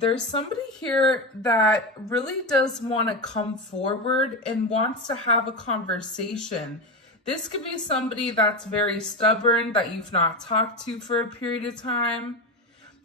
There's somebody here that really does want to come forward and wants to have a conversation. This could be somebody that's very stubborn that you've not talked to for a period of time.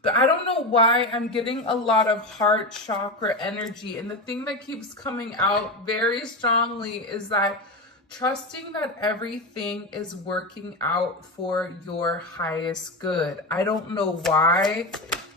But I don't know why I'm getting a lot of heart chakra energy. And the thing that keeps coming out very strongly is that trusting that everything is working out for your highest good. I don't know why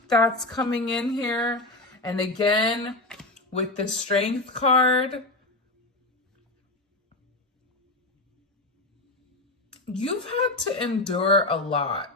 that's coming in here. And again, with the Strength card, you've had to endure a lot.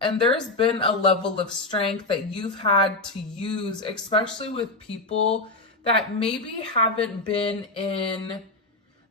And there's been a level of strength that you've had to use, especially with people that maybe haven't been in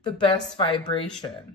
the best vibration.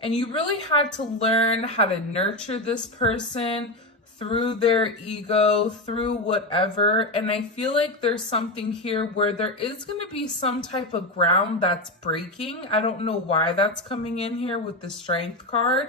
And you really had to learn how to nurture this person through their ego, through whatever. And I feel like there's something here where there is going to be some type of ground that's breaking. I don't know why that's coming in here with the Strength card.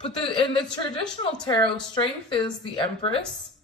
But in the traditional tarot, Strength is the Empress,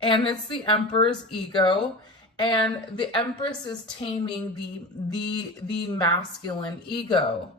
and it's the Emperor's ego, and the Empress is taming the masculine ego.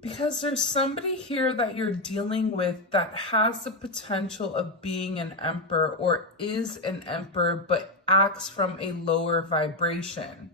Because there's somebody here that you're dealing with that has the potential of being an emperor or is an emperor, but acts from a lower vibration.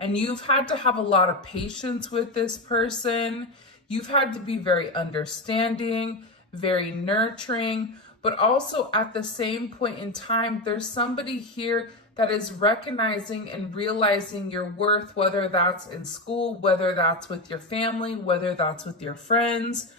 And you've had to have a lot of patience with this person. You've had to be very understanding, very nurturing, but also at the same point in time, there's somebody here that is recognizing and realizing your worth, whether that's in school, whether that's with your family, whether that's with your friends,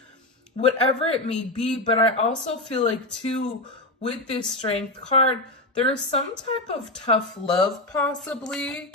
whatever it may be. But I also feel like too, with this Strength card, there is some type of tough love possibly,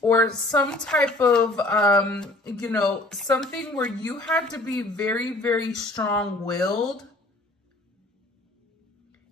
or some type of, something where you had to be very, very strong-willed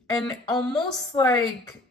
and almost like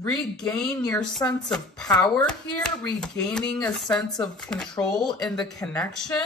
regain your sense of power here, regaining a sense of control in the connection.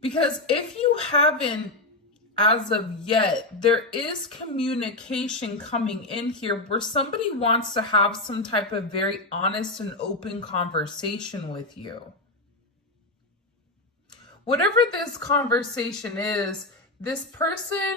Because if you haven't, as of yet, there is communication coming in here where somebody wants to have some type of very honest and open conversation with you. Whatever this conversation is, this person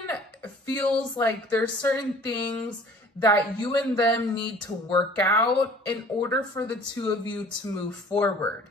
feels like there's certain things that you and them need to work out in order for the two of you to move forward.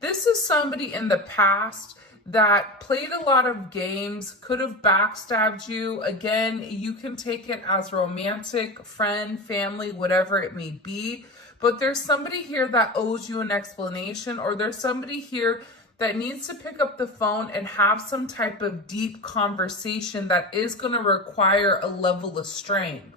This is somebody in the past that played a lot of games, could have backstabbed you. Again, you can take it as romantic, friend, family, whatever it may be. But there's somebody here that owes you an explanation, or there's somebody here that needs to pick up the phone and have some type of deep conversation that is going to require a level of strength.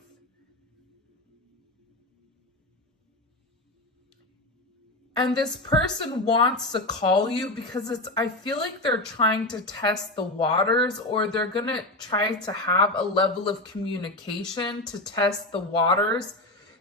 And this person wants to call you because I feel like they're trying to test the waters, or they're going to try to have a level of communication to test the waters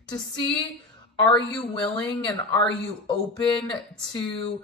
to see, are you willing and are you open to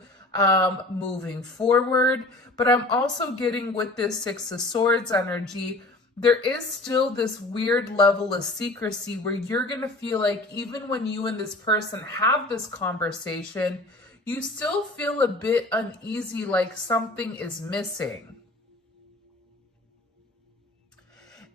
moving forward? But I'm also getting with this Six of Swords energy, there is still this weird level of secrecy where you're going to feel like even when you and this person have this conversation, you still feel a bit uneasy, like something is missing.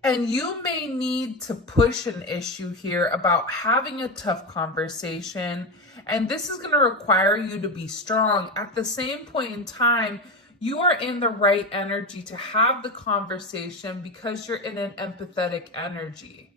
And you may need to push an issue here about having a tough conversation. And this is going to require you to be strong. At the same point in time, you are in the right energy to have the conversation because you're in an empathetic energy.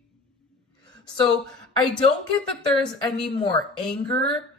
So I don't get that there's any more anger.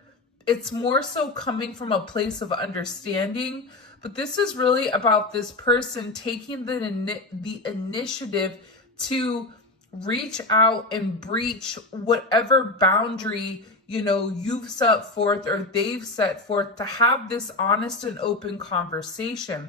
It's more so coming from a place of understanding. But this is really about this person taking the initiative to reach out and breach whatever boundary you've set forth or they've set forth, to have this honest and open conversation.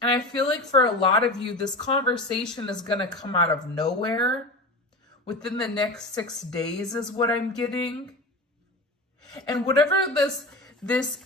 And I feel like for a lot of you, this conversation is going to come out of nowhere within the next 6 days is what I'm getting. And whatever this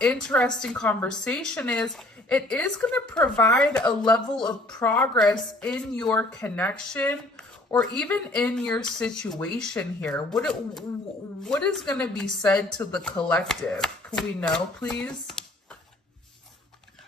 interesting conversation is, it is going to provide a level of progress in your connection or even in your situation here. What is going to be said to the collective? Can we know, please?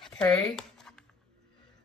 Okay.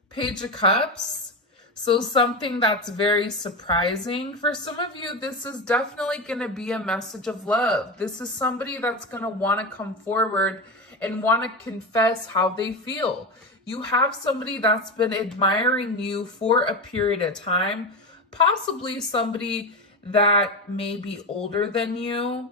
Page of Cups. So something that's very surprising. For some of you, this is definitely going to be a message of love. This is somebody that's going to want to come forward and want to confess how they feel. You have somebody that's been admiring you for a period of time, possibly somebody that may be older than you,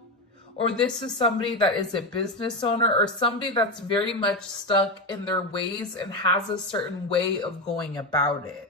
or this is somebody that is a business owner or somebody that's very much stuck in their ways and has a certain way of going about it.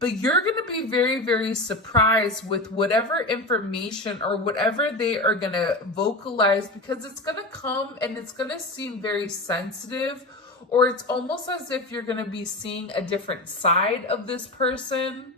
But you're going to be very, very surprised with whatever information or whatever they are going to vocalize, because it's going to come and it's going to seem very sensitive, or it's almost as if you're going to be seeing a different side of this person.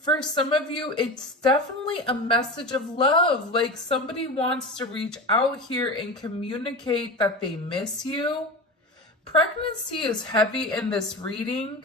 For some of you, it's definitely a message of love. Like somebody wants to reach out here and communicate that they miss you. Pregnancy is heavy in this reading.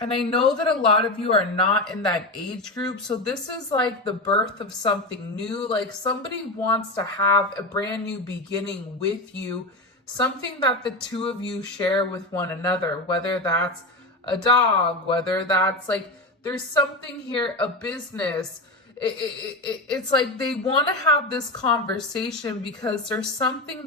And I know that a lot of you are not in that age group. So this is like the birth of something new. Like somebody wants to have a brand new beginning with you. Something that the two of you share with one another. Whether that's a dog, whether that's like, there's something here, a business. It's like they want to have this conversation because there's something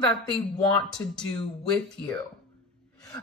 that they want to do with you.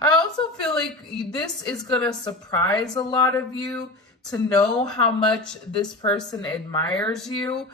I also feel like this is going to surprise a lot of you to know how much this person admires you.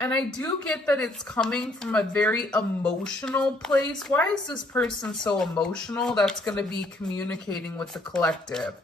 And I do get that it's coming from a very emotional place. Why is this person so emotional? That's going to be communicating with the collective.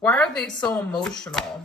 Why are they so emotional?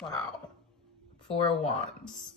Wow. 4 of Wands.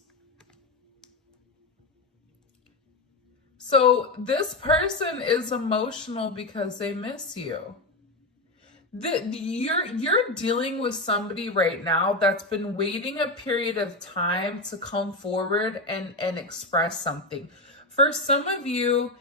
So this person is emotional because they miss you. You're dealing with somebody right now that's been waiting a period of time to come forward and express something. For some of you,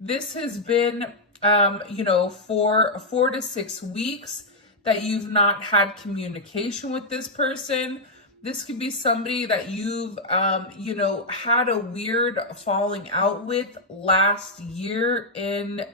this has been, for 4 to 6 weeks that you've not had communication with this person. This could be somebody that you've, had a weird falling out with last year in,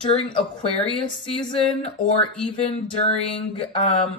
during Aquarius season, or even during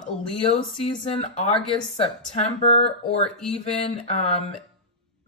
Leo season, August, September, or even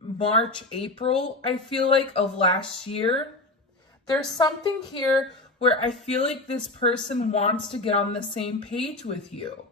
March, April, I feel like, of last year. There's something here where I feel like this person wants to get on the same page with you.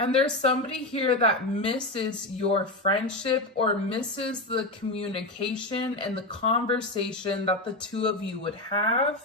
And there's somebody here that misses your friendship or misses the communication and the conversation that the two of you would have.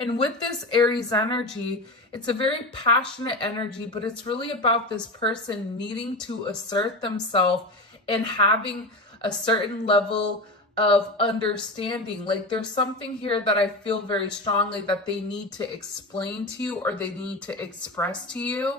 And with this Aries energy, it's a very passionate energy, but it's really about this person needing to assert themselves and having a certain level of understanding. Like there's something here that I feel very strongly that they need to explain to you, or they need to express to you.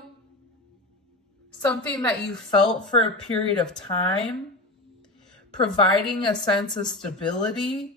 Something that you felt for a period of time, providing a sense of stability,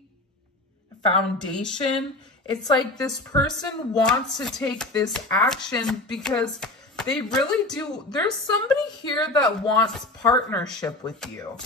foundation. It's like this person wants to take this action because they really do. There's somebody here that wants partnership with you.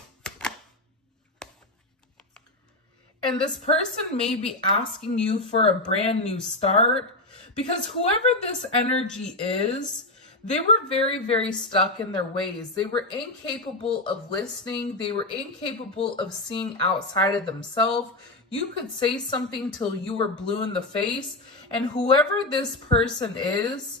And this person may be asking you for a brand new start, because whoever this energy is, they were very, very stuck in their ways. They were incapable of listening. They were incapable of seeing outside of themselves. You could say something till you were blue in the face. And whoever this person is,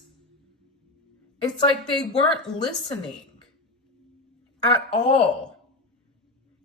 it's like they weren't listening at all.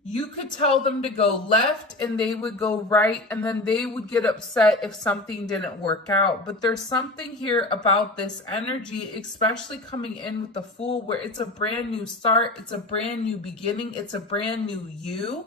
You could tell them to go left and they would go right, and then they would get upset if something didn't work out. But there's something here about this energy, especially coming in with the Fool, where it's a brand new start, it's a brand new beginning, it's a brand new you.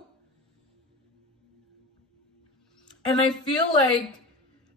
And I feel like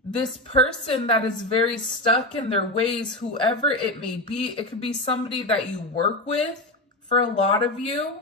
this person that is very stuck in their ways, whoever it may be. It could be somebody that you work with for a lot of you,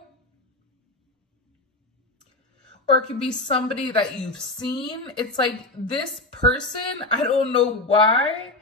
or it could be somebody that you've seen. It's like this person, I don't know why,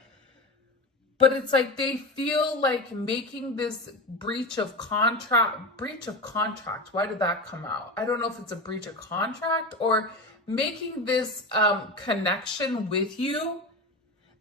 but it's like they feel like making this breach of contract. Why did that come out? I don't know if it's a breach of contract or making this connection with you.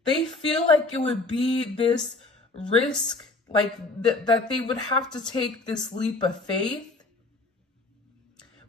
They feel like it would be this risk, like that they would have to take this leap of faith.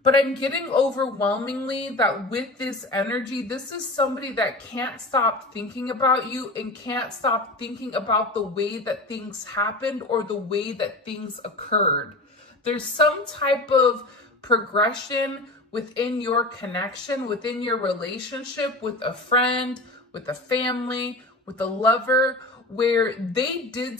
But I'm getting overwhelmingly that with this energy, this is somebody that can't stop thinking about you and can't stop thinking about the way that things happened or the way that things occurred. There's some type of progression within your connection, within your relationship with a friend, with a family, with a lover, where they did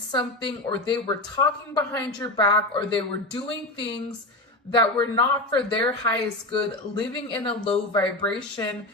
something or they were talking behind your back or they were doing things that were not for their highest good, living in a low vibration.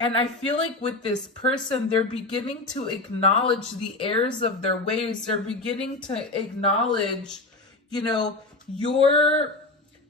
And I feel like with this person, they're beginning to acknowledge the errors of their ways. They're beginning to acknowledge, you're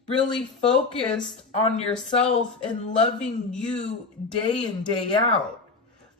really focused on yourself and loving you day in, day out.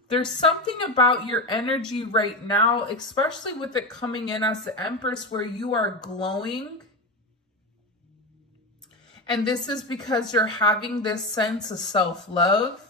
There's something about your energy right now, especially with it coming in as the Empress, where you are glowing. And this is because you're having this sense of self-love.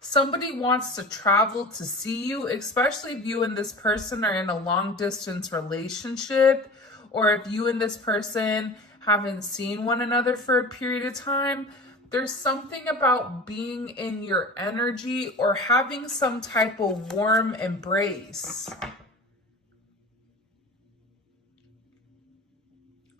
Somebody wants to travel to see you, especially if you and this person are in a long distance relationship, or if you and this person haven't seen one another for a period of time. There's something about being in your energy or having some type of warm embrace.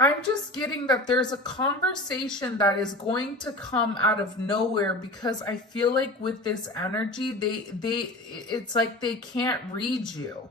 I'm just getting that there's a conversation that is going to come out of nowhere, because I feel like with this energy, it's like they can't read you.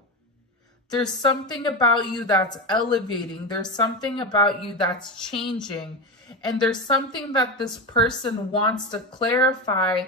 There's something about you that's elevating. There's something about you that's changing. And there's something that this person wants to clarify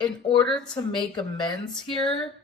in order to make amends here.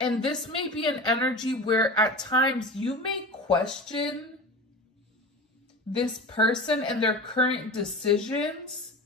And this may be an energy where at times you may question this person and their current decisions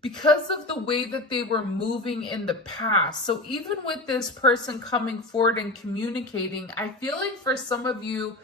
because of the way that they were moving in the past. So even with this person coming forward and communicating, I feel like for some of you,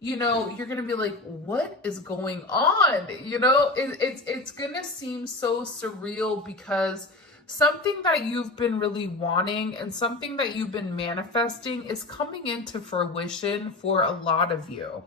you're going to be like, what is going on? It's going to seem so surreal, because something that you've been really wanting and something that you've been manifesting is coming into fruition for a lot of you.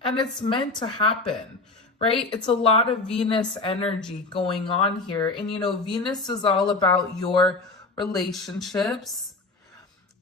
And it's meant to happen, right? It's a lot of Venus energy going on here. And, Venus is all about your relationships.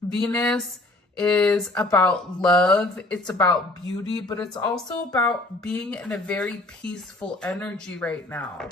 Venus is about love. It's about beauty, but it's also about being in a very peaceful energy right now.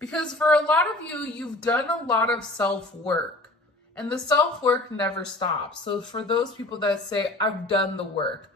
Because for a lot of you, you've done a lot of self-work, and the self-work never stops. So for those people that say, I've done the work,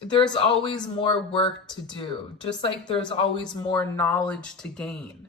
there's always more work to do, just like there's always more knowledge to gain.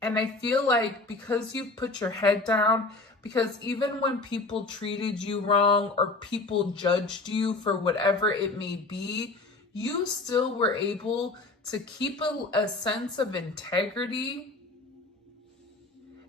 And I feel like because you put your head down, because even when people treated you wrong or people judged you for whatever it may be, you still were able to keep a sense of integrity.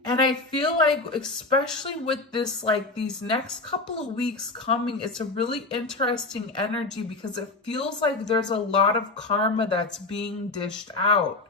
And I feel like, especially with this, like these next couple of weeks coming, it's a really interesting energy, because it feels like there's a lot of karma that's being dished out,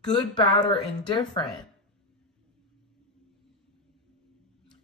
good, bad, or indifferent.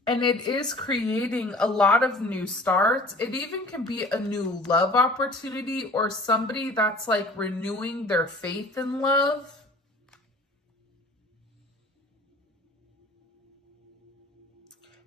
And it is creating a lot of new starts. It even can be a new love opportunity, or somebody that's like renewing their faith in love.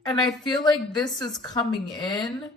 And I feel like this is coming in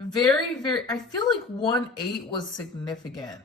very, very, I feel like 1-8 was significant.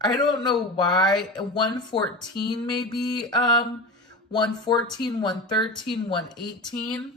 I don't know why. 114 maybe, 114, 113, 118.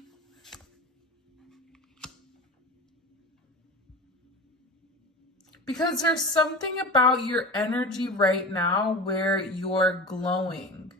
Because there's something about your energy right now where you're glowing.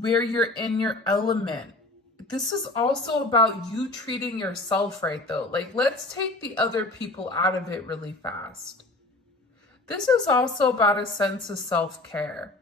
where you're in your element. This is also about you treating yourself right, though. Like, let's take the other people out of it really fast. This is also about a sense of self-care.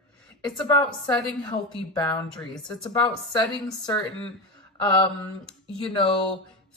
It's about setting healthy boundaries. It's about setting certain,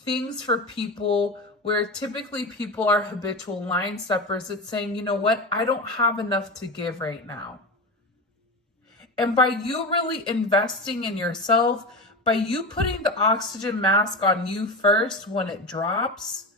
things for people where typically people are habitual line steppers. It's saying, you know what, I don't have enough to give right now. And by you really investing in yourself, by you putting the oxygen mask on you first when it drops,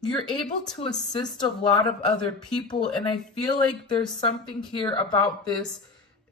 you're able to assist a lot of other people. And I feel like there's something here about this.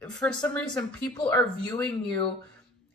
For some reason, people are viewing you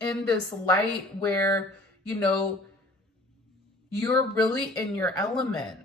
in this light where, you're really in your element.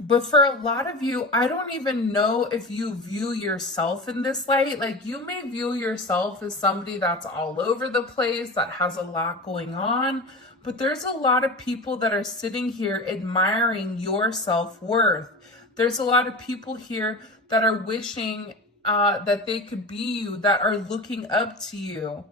But for a lot of you, I don't even know if you view yourself in this light. Like, you may view yourself as somebody that's all over the place, that has a lot going on. But there's a lot of people that are sitting here admiring your self-worth. There's a lot of people here that are wishing that they could be you, that are looking up to you.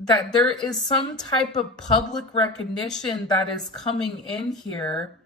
That there is some type of public recognition that is coming in here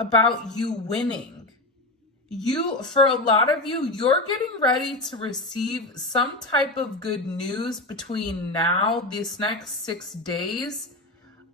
about you winning. For a lot of you, you're getting ready to receive some type of good news between now, these next 6 days,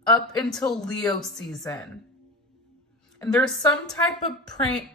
up until Leo season. And there's some type of praise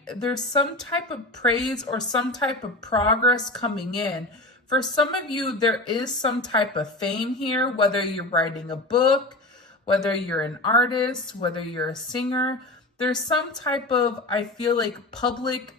or some type of progress coming in. For some of you, there is some type of fame here, whether you're writing a book, whether you're an artist, whether you're a singer. There's some type of, I feel like, public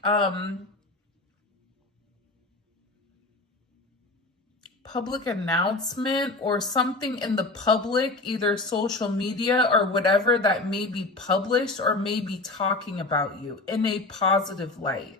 announcement or something in the public, either social media or whatever, that may be published or may be talking about you in a positive light.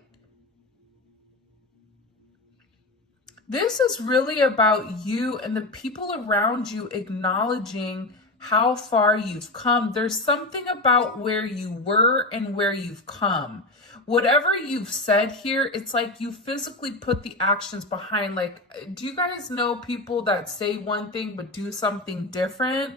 This is really about you and the people around you acknowledging how far you've come. There's something about where you were and where you've come. Whatever you've said here, it's like you physically put the actions behind. Like, do you guys know people that say one thing but do something different?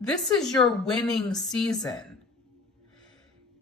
This is your winning season.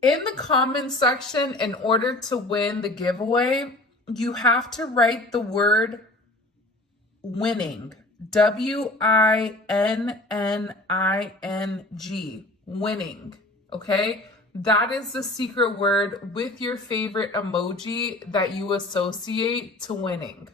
In the comments section, in order to win the giveaway, you have to write the word winning. WINNING. Winning. Okay? That is the secret word with your favorite emoji that you associate to winning.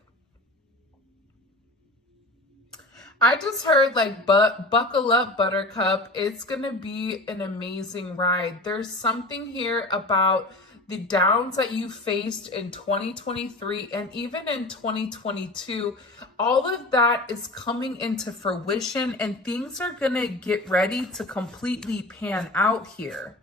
I just heard, like, buckle up, Buttercup. It's going to be an amazing ride. There's something here about the downs that you faced in 2023 and even in 2022. All of that is coming into fruition, and things are going to get ready to completely pan out here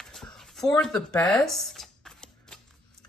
for the best.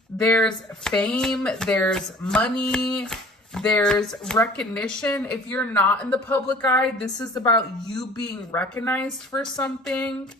There's fame, there's money, there's recognition. If you're not in the public eye, this is about you being recognized for something.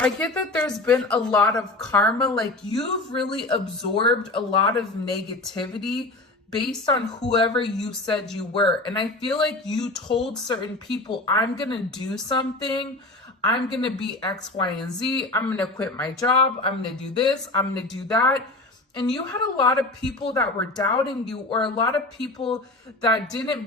I get that there's been a lot of karma, like you've really absorbed a lot of negativity based on whoever you said you were. And I feel like you told certain people, I'm going to do something. I'm going to be X, Y, and Z. I'm going to quit my job. I'm going to do this. I'm going to do that. And you had a lot of people that were doubting you, or a lot of people that didn't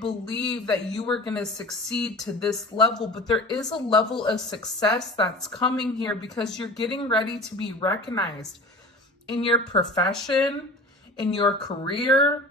believe that you were going to succeed to this level. But there is a level of success that's coming here because you're getting ready to be recognized in your profession, in your career.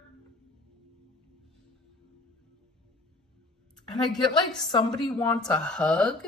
And I get like somebody wants a hug.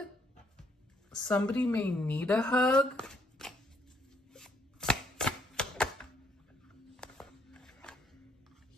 Somebody may need a hug.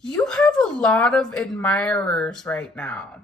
You have a lot of admirers right now.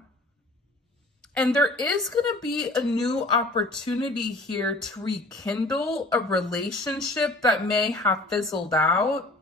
And there is going to be a new opportunity here to rekindle a relationship that may have fizzled out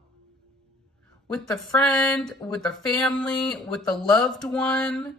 with a friend, with a family, with a loved one.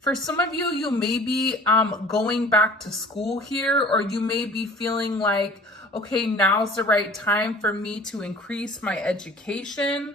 For some of you, you may be going back to school here, or you may be feeling like, okay, now's the right time for me to increase my education.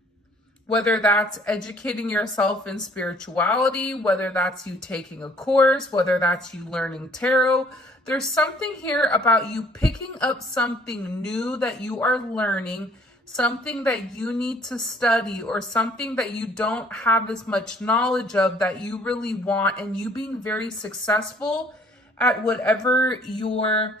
Whether that's educating yourself in spirituality, whether that's you taking a course, whether that's you learning tarot, there's something here about you picking up something new that you are learning, something that you need to study, or something that you don't have as much knowledge of that you really want, and you being very successful at whatever you're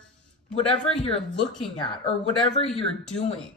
looking at or whatever you're doing.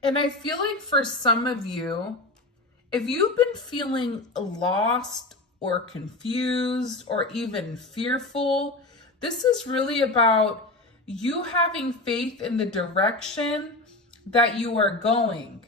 And I feel like for some of you, if you've been feeling lost or confused or even fearful, this is really about you having faith in the direction that you are going.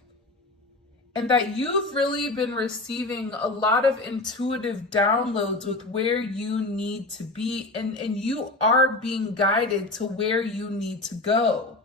And that you've really been receiving a lot of intuitive downloads with where you need to be. And you are being guided to where you need to go.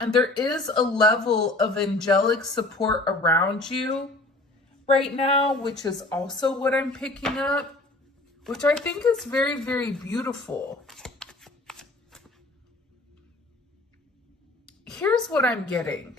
And there is a level of angelic support around you right now, which is also what I'm picking up, which I think is very, very beautiful. Here's what I'm getting.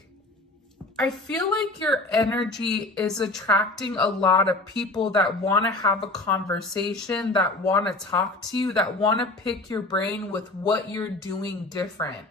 I feel like your energy is attracting a lot of people that want to have a conversation, that want to talk to you, that want to pick your brain with what you're doing different.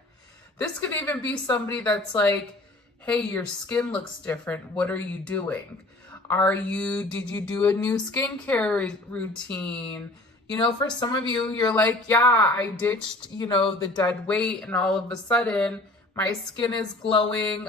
This could even be somebody that's like, hey, your skin looks different. What are you doing? Did you do a new skincare routine? You know, for some of you, you're like, yeah, I ditched, the dead weight, and all of a sudden my skin is glowing.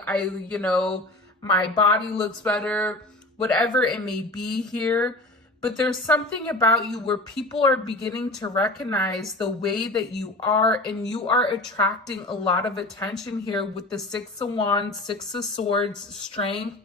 My body looks better, whatever it may be here. But there's something about you where people are beginning to recognize the way that you are, and you are attracting a lot of attention here with the 6 of Wands, 6 of Swords, Strength,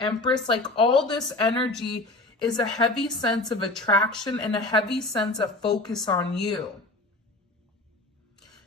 Empress. Like, all this energy is a heavy sense of attraction and a heavy sense of focus on you.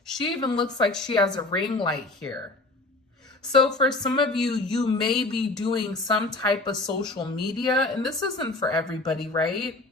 She even looks like she has a ring light here. So for some of you, you may be doing some type of social media, and this isn't for everybody, right?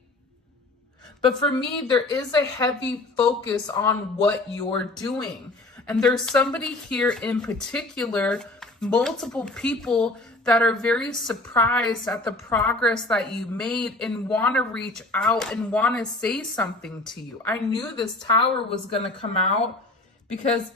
But for me, there is a heavy focus on what you're doing. And there's somebody here in particular, multiple people that are very surprised at the progress that you made and want to reach out and want to say something to you. I knew this Tower was going to come out because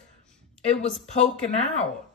it was poking out.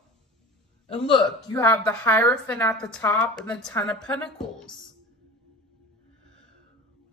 And look, you have the Hierophant at the top and the 10 of Pentacles.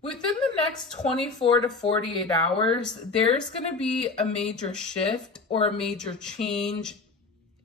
Within the next 24 to 48 hours, there's going to be a major shift or a major change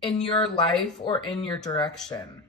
in your life or in your direction.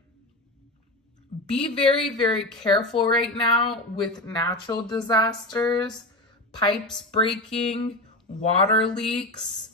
Be very, very careful right now with natural disasters, pipes breaking, water leaks.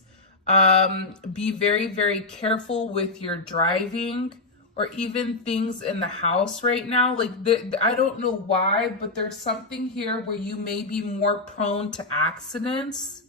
Be very, very careful with your driving or even things in the house right now. Like, I don't know why, but there's something here where you may be more prone to accidents.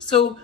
So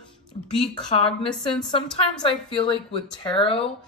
be cognizant. Sometimes I feel like with tarot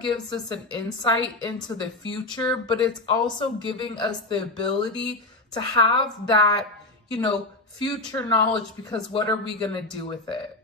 gives us an insight into the future, but it's also giving us the ability to have that, future knowledge, because what are we going to do with it?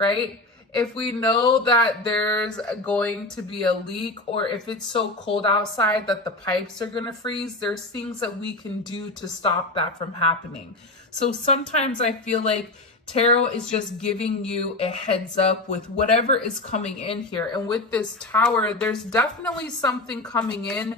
Right? If we know that there's going to be a leak, or if it's so cold outside that the pipes are going to freeze, there's things that we can do to stop that from happening. So sometimes I feel like tarot is just giving you a heads up with whatever is coming in here. And with this Tower, there's definitely something coming in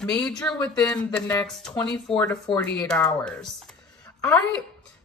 major within the next 24 to 48 hours.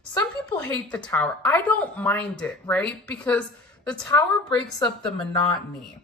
Some people hate the Tower. I don't mind it, right? Because the Tower breaks up the monotony.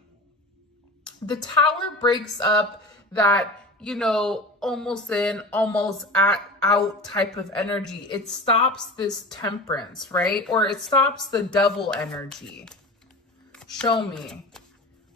The Tower breaks up that, almost in, almost out type of energy. It stops this temperance, right? Or it stops the devil energy. Show me.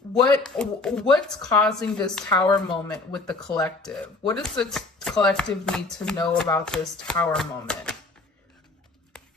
What's causing this Tower moment with the collective? What does the collective need to know about this Tower moment?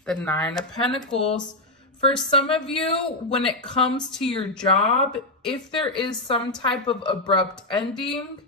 The 9 of Pentacles. For some of you, when it comes to your job, if there is some type of abrupt ending,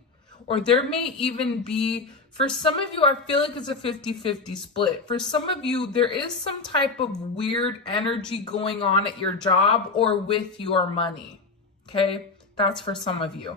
or there may even be For some of you, I feel like it's a 50-50 split. For some of you, there is some type of weird energy going on at your job or with your money. Okay, that's for some of you.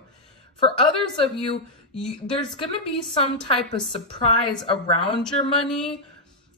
For others of you, there's going to be some type of surprise around your money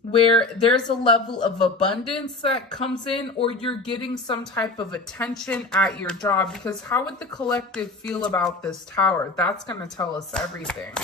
where there's a level of abundance that comes in, or you're getting some type of attention at your job. Because how would the collective feel about this Tower? That's going to tell us everything.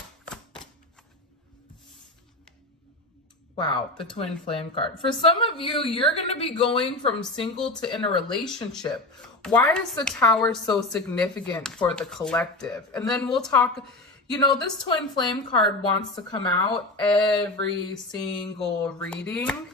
Wow, the Twin Flame card. For some of you, you're going to be going from single to in a relationship. Why is the Tower so significant for the collective? And then we'll talk, you know, this Twin Flame card wants to come out every single reading.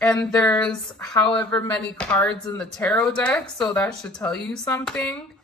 And there's however many cards in the tarot deck, so that should tell you something.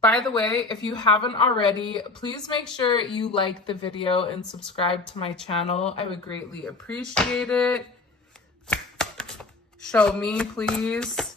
By the way, if you haven't already, please make sure you like the video and subscribe to my channel. I would greatly appreciate it. Show me, please.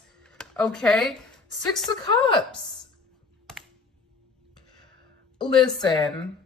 Okay, Six of Cups. Listen,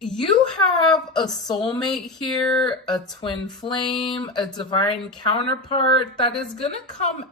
you have a soulmate here, a twin flame, a divine counterpart that is gonna come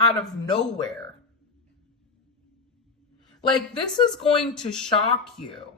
out of nowhere. Like, this is going to shock you,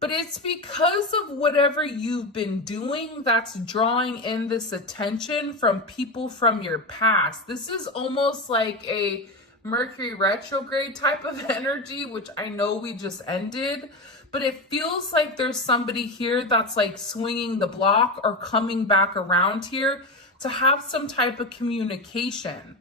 but it's because of whatever you've been doing that's drawing in this attention from people from your past. This is almost like a Mercury retrograde type of energy, which I know we just ended, but it feels like there's somebody here that's like swinging the block or coming back around here to have some type of communication,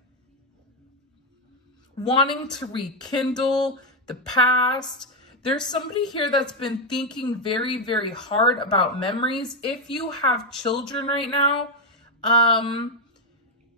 wanting to rekindle the past. There's somebody here that's been thinking very, very hard about memories. If you have children right now,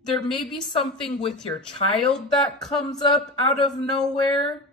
there may be something with your child that comes up out of nowhere,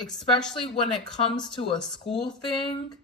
especially when it comes to a school thing.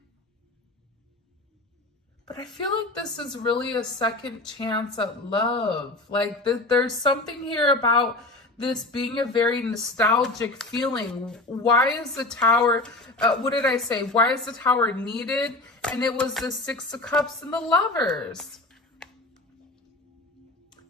But I feel like this is really a second chance at love. Like, there's something here about this being a very nostalgic feeling. Why is the Tower, what did I say? Why is the Tower needed? And it was the Six of Cups and the Lovers.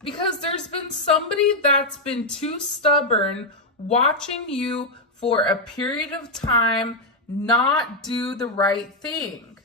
Because there's been somebody that's been too stubborn watching you for a period of time not do the right thing.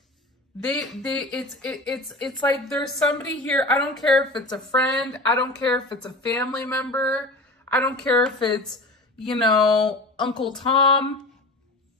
It's like there's somebody here. I don't care if it's a friend. I don't care if it's a family member. I don't care if it's, you know, Uncle Tom.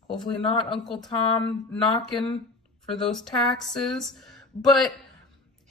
Hopefully not Uncle Tom knocking for those taxes. But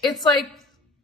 it's like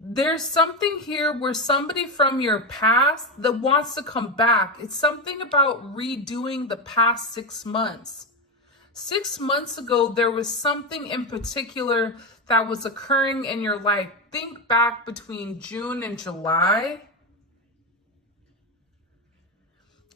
there's something here where somebody from your past that wants to come back. It's something about redoing the past 6 months. 6 months ago, there was something in particular that was occurring in your life. Think back between June and July.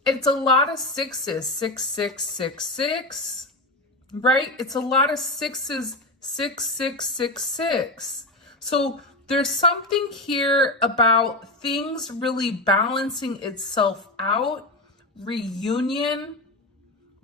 It's a lot of sixes, 6666, right? It's a lot of sixes, 6666. So there's something here about things really balancing itself out, reunion,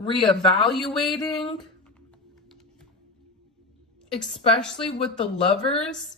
reevaluating, especially with the Lovers.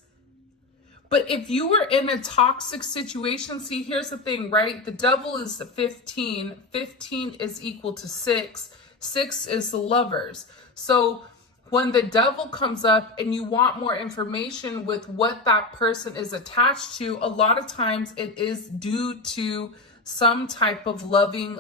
But if you were in a toxic situation, see, here's the thing, right? The Devil is the 15. 15 is equal to 6. 6 is the Lovers. So when the Devil comes up and you want more information with what that person is attached to, a lot of times it is due to some type of loving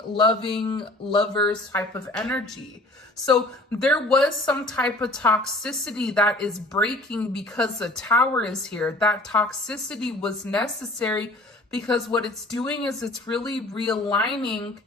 lovers type of energy. So there was some type of toxicity that is breaking because the Tower is here. That toxicity was necessary because what it's doing is it's really realigning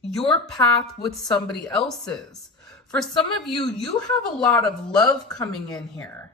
your path with somebody else's. For some of you, you have a lot of love coming in here.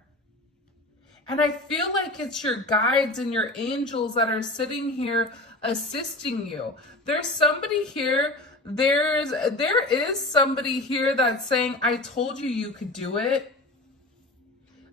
And I feel like it's your guides and your angels that are sitting here assisting you. There's somebody here, there is somebody here that's saying, I told you you could do it.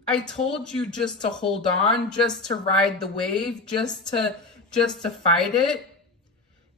I told you just to hold on, just to ride the wave, just to fight it.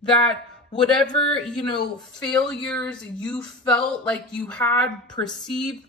That whatever, you know, failures you felt like you had, perceived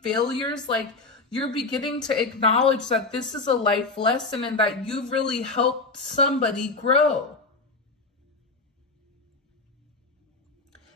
failures, like you're beginning to acknowledge that this is a life lesson and that you've really helped somebody grow.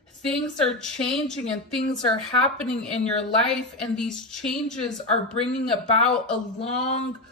Things are changing and things are happening in your life, and these changes are bringing about a long-awaited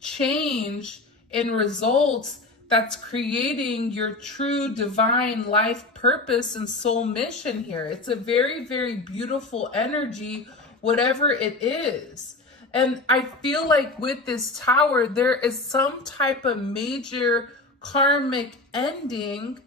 change in results that's creating your true divine life purpose and soul mission here. It's a very, very beautiful energy, whatever it is. And I feel like with this Tower, there is some type of major karmic ending.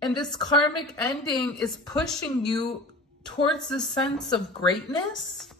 And this karmic ending is pushing you towards the sense of greatness.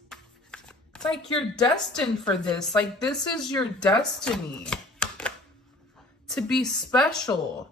It's like you're destined for this. Like this is your destiny to be special.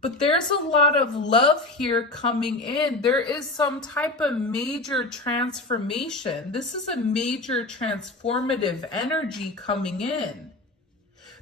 But there's a lot of love here coming in. There is some type of major transformation. This is a major transformative energy coming in.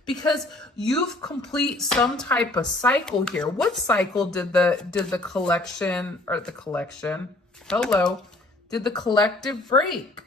Because you've complete some type of cycle here. What cycle did the collection did the collective break?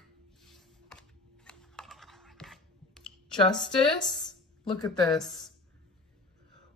Justice. Look at this.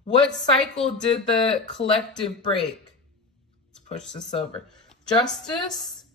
What cycle did the collective break? Let's push this over. Justice,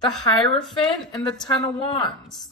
the Hierophant, and the Ten of Wands.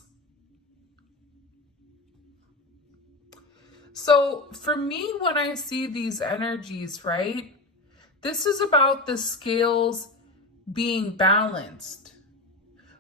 So for me, when I see these energies, right, this is about the scales being balanced.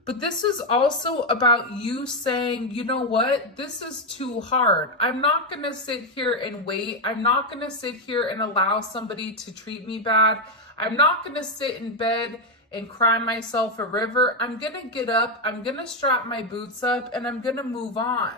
But this is also about you saying, you know what, this is too hard. I'm not going to sit here and wait. I'm not going to sit here and allow somebody to treat me bad. I'm not going to sit in bed and cry myself a river. I'm going to get up. I'm going to strap my boots up and I'm going to move on.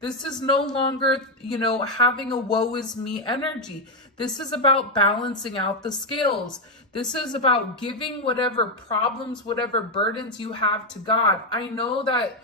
This is no longer, you know, having a woe is me energy. This is about balancing out the scales. This is about giving whatever problems, whatever burdens you have to God. I know that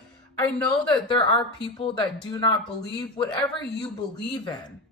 there are people that do not believe whatever you believe in.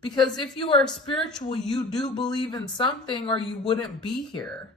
Because if you are spiritual, you do believe in something or you wouldn't be here.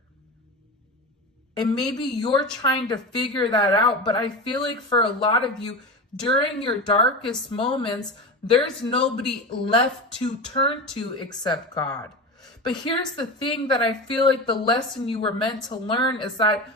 And maybe you're trying to figure that out, but I feel like for a lot of you, during your darkest moments, there's nobody left to turn to except God. But here's the thing that I feel like the lesson you were meant to learn is that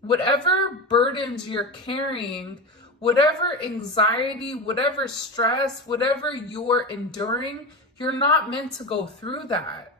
whatever burdens you're carrying, whatever anxiety, whatever stress, whatever you're enduring, you're not meant to go through that.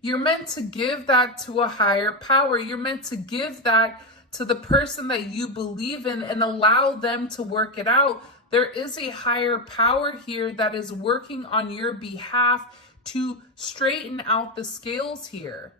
You're meant to give that to a higher power. You're meant to give that to the person that you believe in and allow them to work it out. There is a higher power here that is working on your behalf to straighten out the scales here.